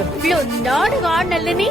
எவ்வளவு நாடகம் ஆடல நீ.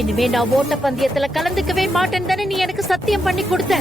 இனிமே நான் ஓட்ட பந்தயத்துல கலந்துக்கவே மாட்டேன் தானே நீ எனக்கு சத்தியம் பண்ணி கொடுத்த.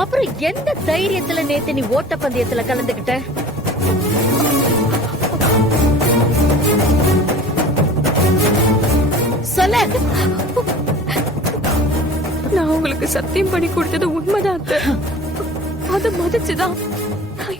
அப்புறம் எந்த தைரியத்துல நேத்து நீ ஓட்ட பந்தயத்துல கலந்துகிட்ட? சொல்ல. நான் உங்களுக்கு சத்தியம் பண்ணி கொடுத்தது உண்மைதான். அதை மதிச்சுதான்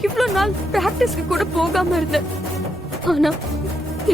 இவ்வளவு நாள் பிராக்டிஸ்க்கு கூட போகாம இருந்தேன். ஆனா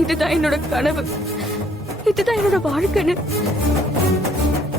இதுதான் என்னோட கனவு, இதுதான் என்னோட வாழ்க்கைன்னு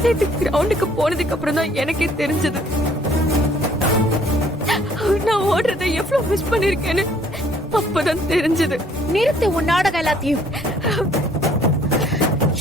நேத்து கிரவுண்டுக்கு போனதுக்கு அப்புறம் தான் எனக்கே தெரிஞ்சது. நான் ஓடுறதை எவ்வளவு மிஸ் பண்ணிருக்கேன்னு அப்பதான் தெரிஞ்சது. நிறுத்து உன் நாடகம் எல்லாத்தையும்.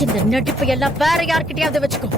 இந்த நடிப்பு எல்லாம் வேற யார்கிட்டயாவது வச்சுக்கோ.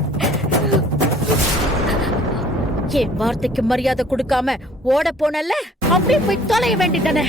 என் வார்த்தைக்கு மரியாதை கொடுக்காம ஓட போனல, அப்படியே போய் தொலைய வேண்டியதானே.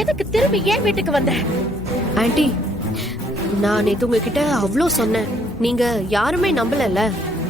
எதுக்கு திரும்பி ஏன் வீட்டுக்கு வந்த? ஆண்டி, நான் நேத்து உங்ககிட்ட அவ்ளோ சொன்னேன், நீங்க யாருமே நம்பலல்ல.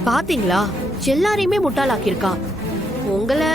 பாத்தீங்களா, எல்லாரையுமே முட்டாளாக்கியிருக்கா. உங்களை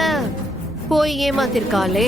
போய் ஏமாத்திருக்காளே.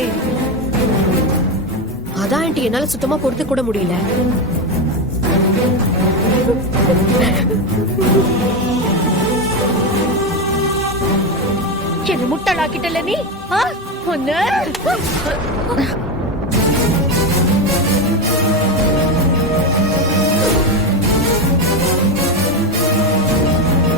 அதான் ஆண்டி என்னால சுத்தமா பொறுத்து கூட முடியல. என்ன முட்டாளாக்கிட்டல நீ. ஒன்னு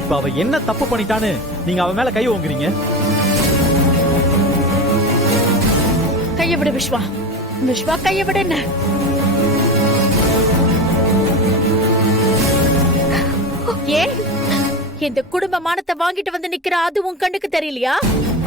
இப்ப அவ என்ன தப்பு பண்ணிட்டான்னு நீங்க அவ மேல கை ஓங்குறீங்க? கைய விடு விஸ்வா. விஸ்வா கைய விடு. என்ன ஏ இந்த குடும்ப மானத்தை வாங்கிட்டு வந்து நிக்கிற அது உன் கண்ணுக்கு தெரியலையா?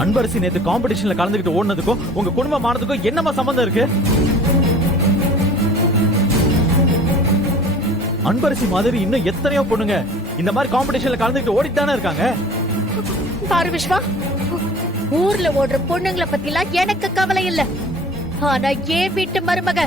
அன்பரசி நேத்து காம்படிஷன்ல கலந்துக்கிட்டு ஓடுனதுக்கும் உங்க குடும்ப மானத்துக்கும் என்னமா சம்பந்தம் இருக்கு? அன்பரசி மாதிரி இன்னும் எத்தனையோ பொண்ணுங்க இந்த மாதிரி காம்படிஷன்ல கலந்துக்கிட்டு ஓடித்தானே இருக்காங்க. பாரு விஸ்வா, ஊர்ல ஓடுற பொண்ணுங்களை பத்திலாம் எனக்கு கவலை இல்ல. ஆனா ஏன் வீட்டு மருமக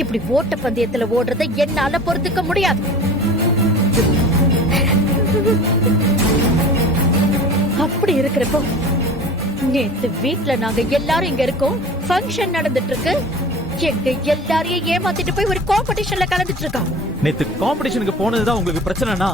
இப்படி ஓட்ட பந்தயத்துல ஓடுறத என்னால பொறுத்துக்க முடியாது. அப்படி இருக்கிறப்போ நேத்து வீட்டுல நாங்க எல்லாரும் இங்க இருக்கோம், ஃபங்க்ஷன் நடந்துட்டு இருக்கு. எங்க எல்லாரையும் ஏமாத்திட்டு போய் ஒரு காம்படிஷன்ல கலந்துட்டு இருக்கான். நேத்து காம்படிஷனுக்கு போனதுதான் உங்களுக்கு பிரச்சனைனா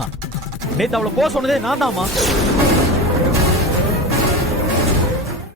நேத்து அவளை போக சொன்னதே நான் தாமா.